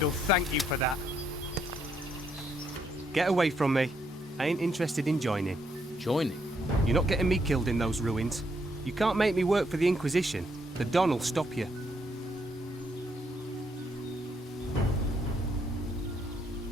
Will thank you for that. Get away from me. I ain't interested in joining. Joining? You're not getting me killed in those ruins. You can't make me work for the Inquisition. The Don will stop you.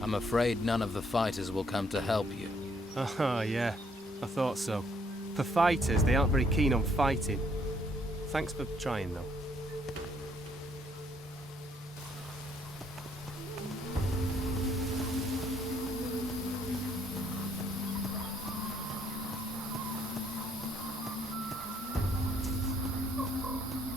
I'm afraid none of the fighters will come to help you. Oh, yeah. I thought so. For fighters, they aren't very keen on fighting. Thanks for trying, though.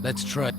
Let's try.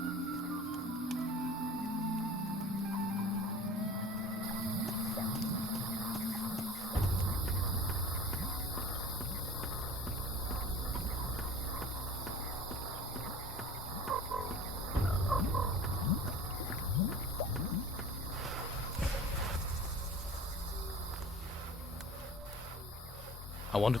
I want to.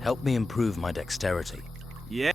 Help me improve my dexterity. Yeah.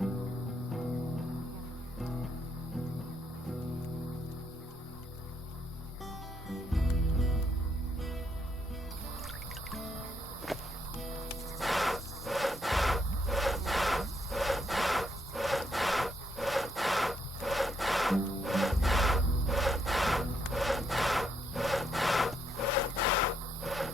I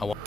want.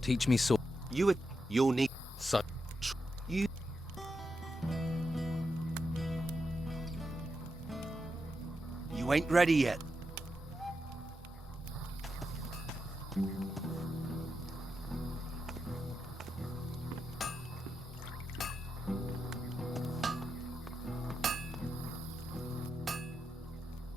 Teach me sword. You'll need So. you. You ain't ready yet.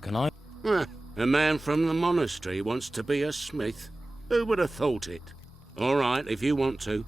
Can I? A man from the monastery wants to be a smith. Who would have thought it? All right, if you want to.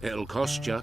It'll cost you.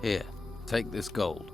Here, take this gold.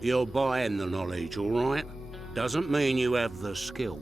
You're buying the knowledge, all right? Doesn't mean you have the skill.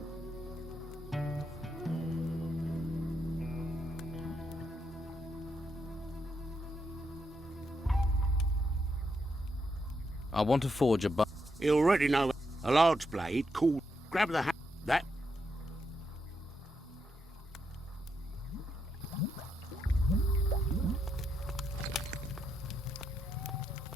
I want to forge a You already know a large blade called... Grab the that...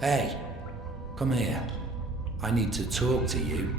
Hey, come here. I need to talk to you.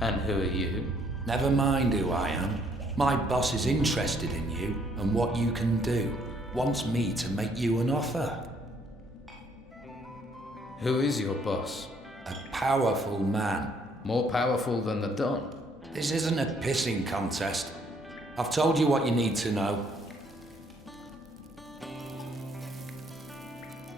And who are you? Never mind who I am. My boss is interested in you and what you can do. Wants me to make you an offer. Who is your boss? A powerful man. More powerful than the Don? This isn't a pissing contest. I've told you what you need to know.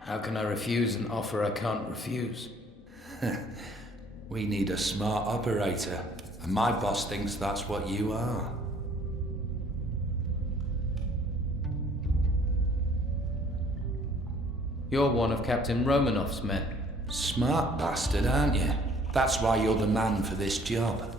How can I refuse an offer I can't refuse? We need a smart operator, and my boss thinks that's what you are. You're one of Captain Romanov's men. Smart bastard, aren't you? That's why you're the man for this job.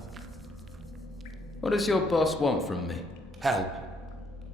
What does your boss want from me? Help.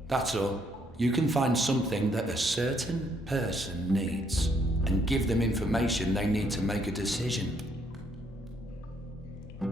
That's all. You can find something that a certain person needs and give them information they need to make a decision.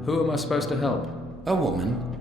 Who am I supposed to help? A woman.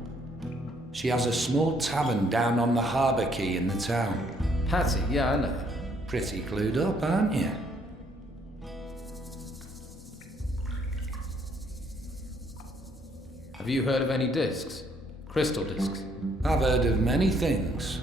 She has a small tavern down on the harbour quay in the town. Patty, yeah, I know. Pretty clued up, aren't you? Have you heard of any discs? Crystal discs? I've heard of many things.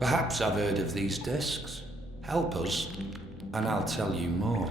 Perhaps I've heard of these discs. Help us, and I'll tell you more.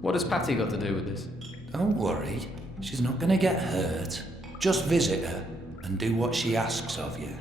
What has Patty got to do with this? Don't worry, she's not gonna get hurt. Just visit her and do what she asks of you.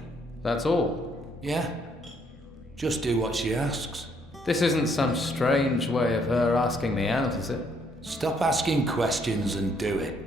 That's all? Yeah, just do what she asks. This isn't some strange way of her asking me out, is it? Stop asking questions and do it.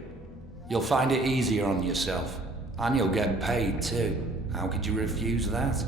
You'll find it easier on yourself, and you'll get paid too. How could you refuse that?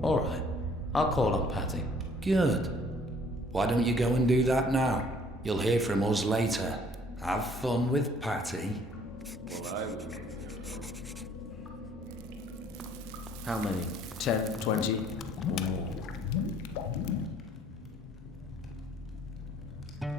All right, I'll call on Patty. Good. Why don't you go and do that now? You'll hear from us later. Have fun with Patty. How many? 10, 20?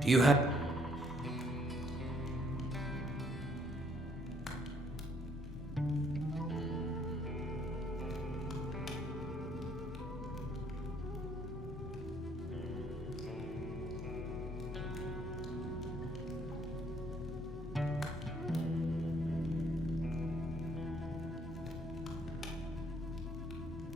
Do you have...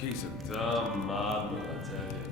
He's a dumb madman, I tell you.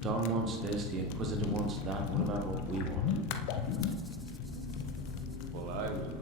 Don wants this, the Inquisitor wants that. What about what we want? Well, I will.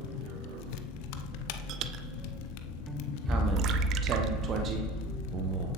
How many? 10, 20, or more?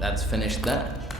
That's finished that.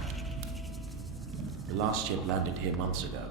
The last ship landed here months ago.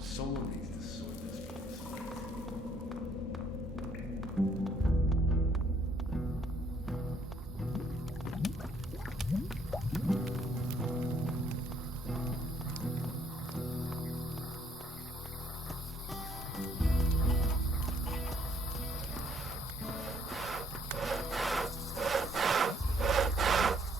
Someone needs to sort this place.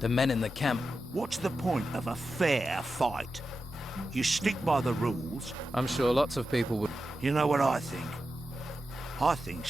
The men in the camp. What's the point of a fair fight? You stick by the rules. I'm sure lots of people would. You know what I think? I think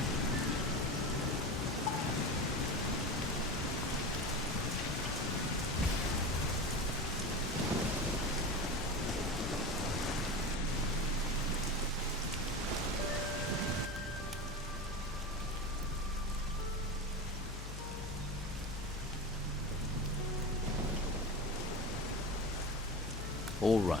All right.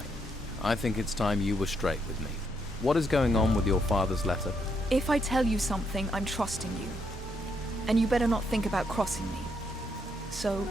I think it's time you were straight with me. What is going on with your father's letter? If I tell you something, I'm trusting you. And you better not think about crossing me. So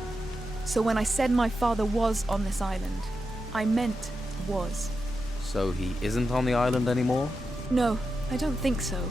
when I said my father was on this island, I meant was. So he isn't on the island anymore? No, I don't think so.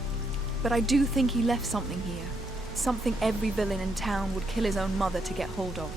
But I do think he left something here. Something every villain in town would kill his own mother to get hold of.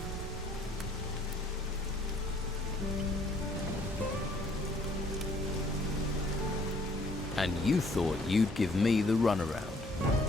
And you thought you'd give me the runaround.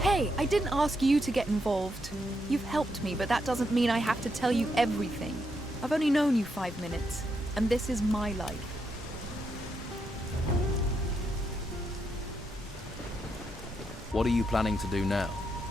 Hey, I didn't ask you to get involved. You've helped me, but that doesn't mean I have to tell you everything. I've only known you 5 minutes, and this is my life. What are you planning to do now?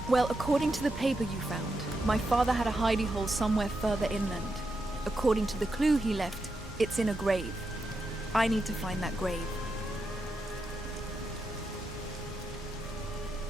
Well, according to the paper you found, my father had a hidey hole somewhere further inland. According to the clue he left, it's in a grave. I need to find that grave.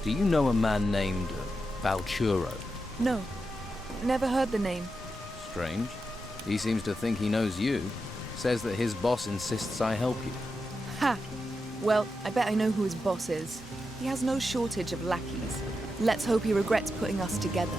Do you know a man named Valturo? No, never heard the name. Strange. He seems to think he knows you. Says that his boss insists I help you. Ha! Well, I bet I know who his boss is. He has no shortage of lackeys. Let's hope he regrets putting us together.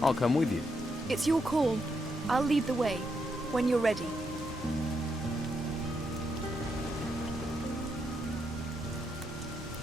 I'll come with you. It's your call. I'll lead the way, when you're ready.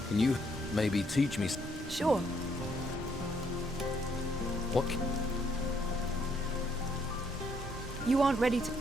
Can you maybe teach me Sure. what? You aren't ready to...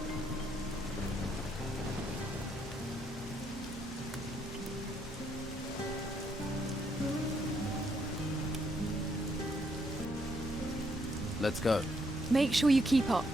Let's go. Make sure you keep up.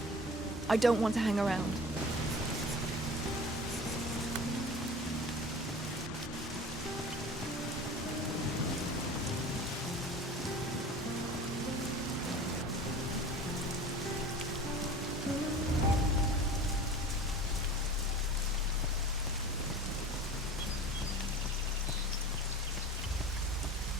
I don't want to hang around.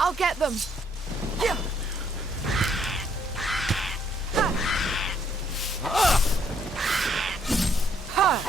I'll get them! Yeah. Ha.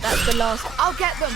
That's the last. I'll get them!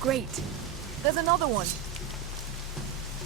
Great. There's another one.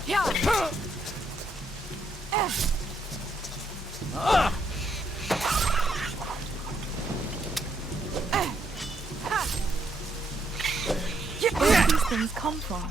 Yeah. Where do these things come from?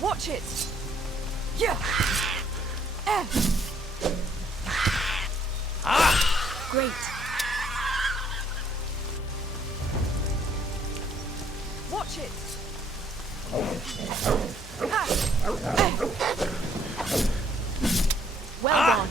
Watch it! Yeah! Great. Watch it! Well done.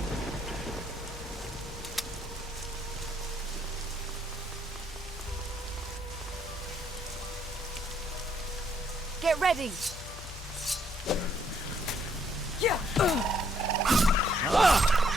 Get ready! Yeah!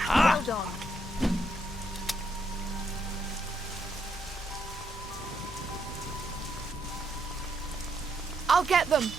Well done. I'll get them!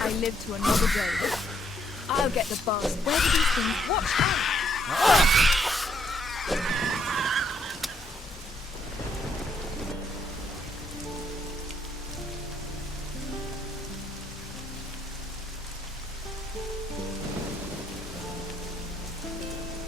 I live to another day. I'll get the buzz. Where do these things... Watch out!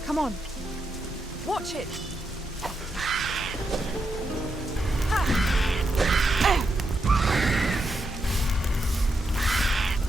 Come on. Watch it.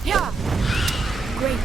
Yeah. Great.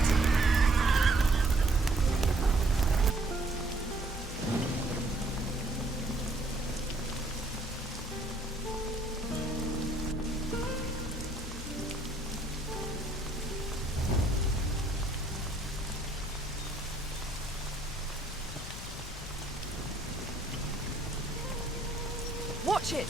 Watch it!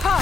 Ha!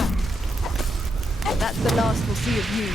That's the last we'll see of you.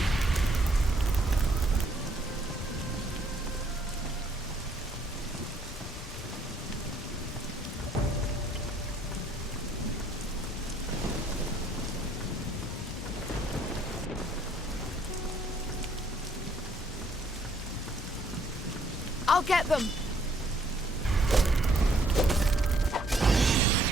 I'll get them.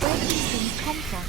Where do these things come from?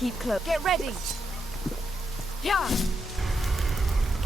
Keep close. Get ready! Yeah!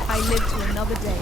I live to another day.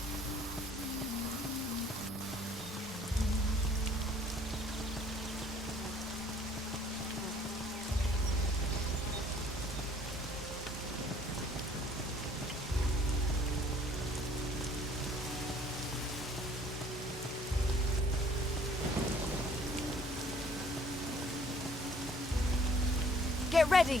Get ready!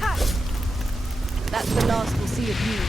Ha! That's the last we'll see of you.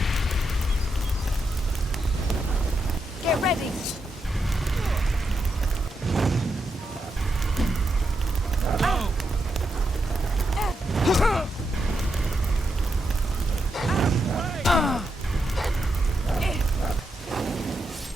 Get ready!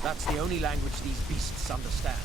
That's the only language these beasts understand.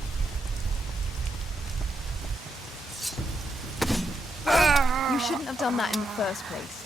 You shouldn't have done that in the first place.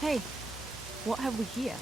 Hey, what have we here?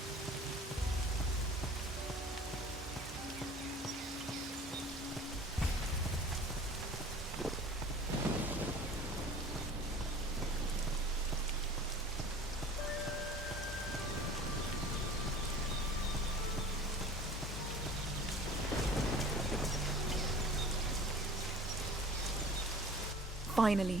Finally.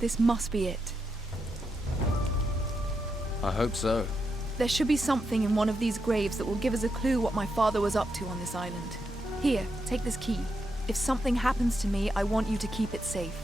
This must be it. I hope so. There should be something in one of these graves that will give us a clue what my father was up to on this island. Here, take this key. If something happens to me, I want you to keep it safe.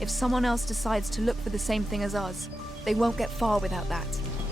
If someone else decides to look for the same thing as us, they won't get far without that.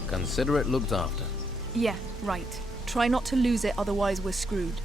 Consider it looked after. Yeah, right. Try not to lose it, otherwise we're screwed.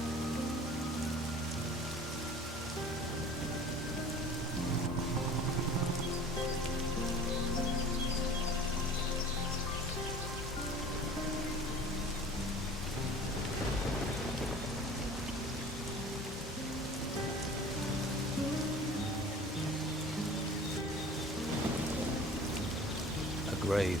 Grave.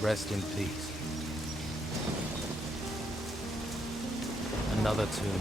Rest in peace. Another tomb.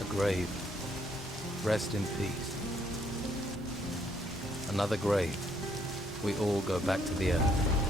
A grave. Rest in peace. Another grave. We all go back to the earth.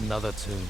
Another tomb.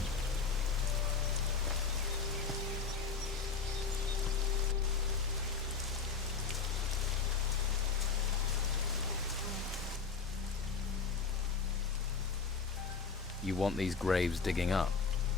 You want these graves digging up?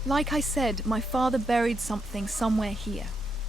Like I said, my father buried something somewhere here.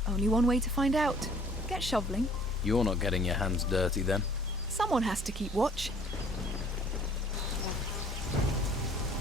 Only one way to find out. Get shoveling. You're not getting your hands dirty then? Someone has to keep watch.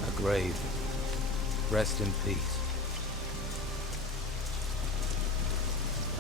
A grave. Rest in peace.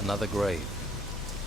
Another grave.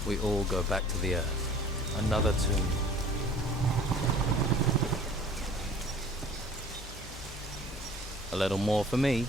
We all go back to the earth. Another tomb. A little more for me.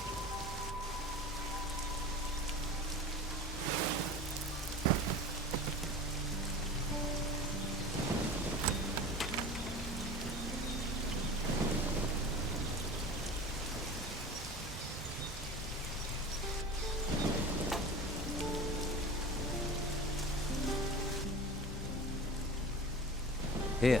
Here,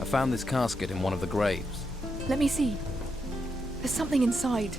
I found this casket in one of the graves. Let me see. There's something inside.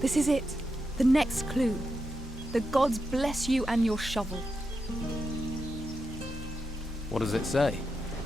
This is it. The next clue. The gods bless you and your shovel. What does it say?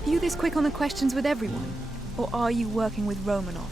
Are you this quick on the questions with everyone? Or are you working with Romanov?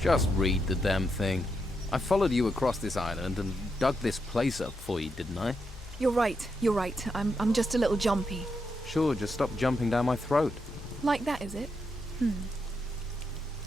Just read the damn thing. I followed you across this island and dug this place up for you, didn't I? You're right. I'm just a little jumpy. Sure, just stop jumping down my throat. Like that, is it?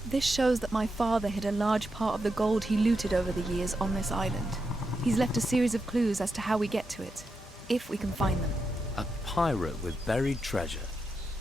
This shows that my father hid a large part of the gold he looted over the years on this island. He's left a series of clues as to how we get to it, if we can find them. A pirate with buried treasure.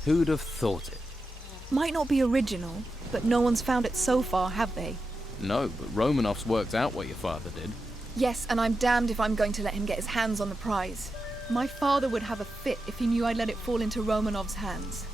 Who'd have thought it? Might not be original, but no one's found it so far, have they? No, but Romanov's worked out what your father did. Yes, and I'm damned if I'm going to let him get his hands on the prize. My father would have a fit if he knew I'd let it fall into Romanov's hands.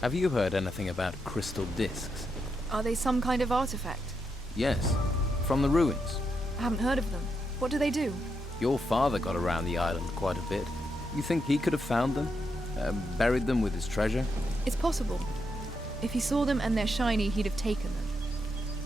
Have you heard anything about crystal discs? Are they some kind of artifact? Yes, from the ruins. I haven't heard of them. What do they do? Your father got around the island quite a bit. You think he could have found them? Buried them with his treasure? It's possible. If he saw them and they're shiny, he'd have taken them.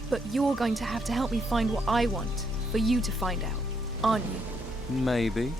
But you're going to have to help me find what I want, for you to find out, aren't you? Maybe.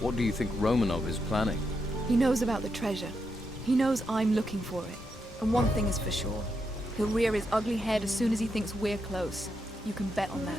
What do you think Romanov is planning? He knows about the treasure. He knows I'm looking for it. And one thing is for sure. He'll rear his ugly head as soon as he thinks we're close. You can bet on that.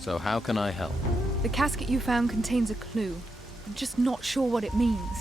So how can I help? The casket you found contains a clue. I'm just not sure what it means.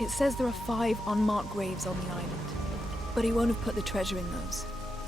It says there are 5 unmarked graves on the island. But he won't have put the treasure in those.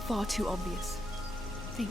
Far too obvious. Think.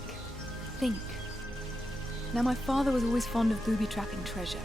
Now my father was always fond of booby-trapping treasure.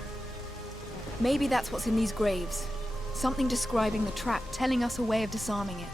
Maybe that's what's in these graves. Something describing the trap, telling us a way of disarming it.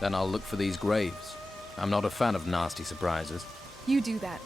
Then I'll look for these graves. I'm not a fan of nasty surprises. You do that.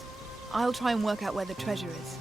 I'll try and work out where the treasure is.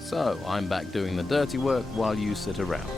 So, I'm back doing the dirty work while you sit around.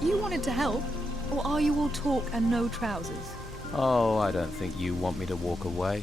You wanted to help? Or are you all talk and no trousers? Oh, I don't think you want me to walk away.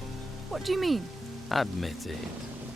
What do you mean? Admit it.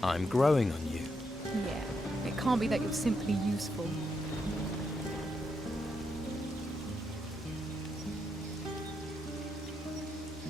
I'm growing on you. Yeah, it can't be that you're simply useful.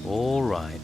All right.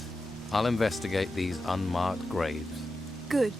I'll investigate these unmarked graves. Good.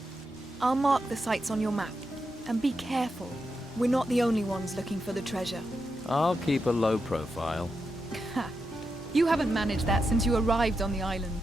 I'll mark the sites on your map. And be careful. We're not the only ones looking for the treasure. I'll keep a low profile. Ha! You haven't managed that since you arrived on the island.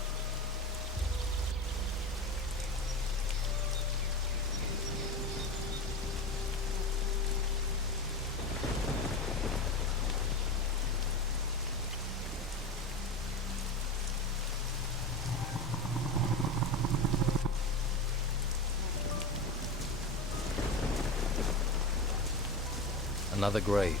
Another grave.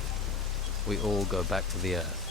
We all go back to the earth.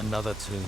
Another tomb.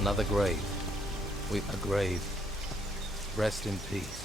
Another grave. A grave. Rest in peace.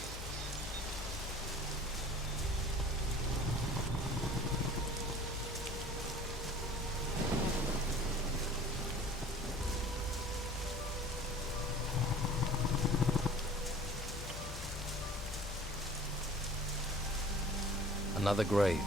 Another grave.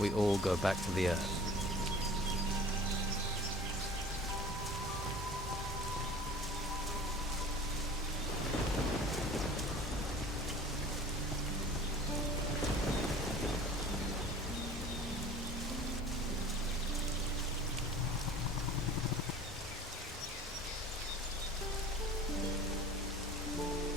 We all go back to the earth.